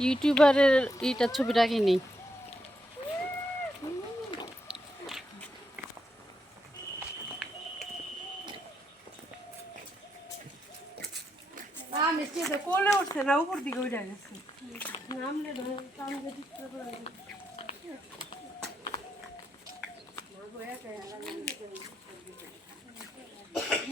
ইউটিউবারের এইটার ছবিটা কিনি কোলে উঠছে না উপর দিকে উঠে গেছে নামলে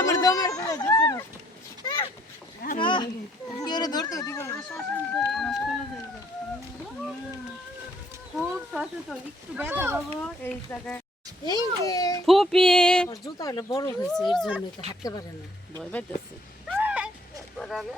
আমার দমের করে দিছে না কি ওরে ধরতে দিব খুব সচেতন একটু ব্যথা পাবো এই জায়গায় এই যে ফুপি ওর জুতা হলো বড় হয়েছে এর জন্য তো হাঁটতে পারে না ভয় পাইতেছে আমি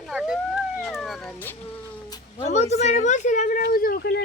তোমার বলছিলাম না ওই যে ওখানে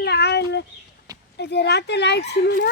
এই যে রাতে লাইট ছিল না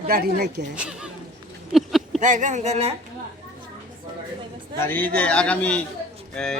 দাড়ি নাই কে দাড়ি না দাঁড়িয়ে যে আগামী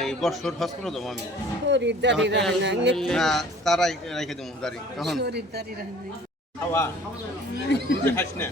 এই বছর হজ করে দেবো আমি শরীর দাড়ি রাখে না না তারাই রেখে দেবো দাঁড়ি তখন শরীর দাড়ি রাখে না খাওয়া নিজে খাস না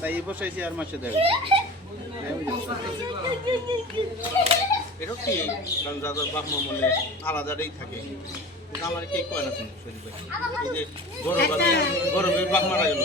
তাই এই বসে এসে আর মাসে দেবে এটা কি কারণ দাদা বাপ মা বলে আলাদাটাই থাকে কিন্তু আমার কে কয় না তুমি শরীর ভাই এই যে গরবের বাপ মারা গেল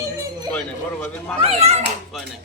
কয় না গরবের মা মারা গেল কয় না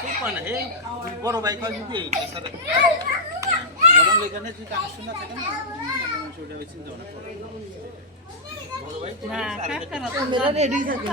কে কয় না এই বড় ভাই কয় যদি স্যার গরম এখানে যদি কানেকশন না থাকে না সেটা ওই চিন্তা ভাবনা করে বড় ভাই আমরা রেডি থাকে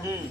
হুম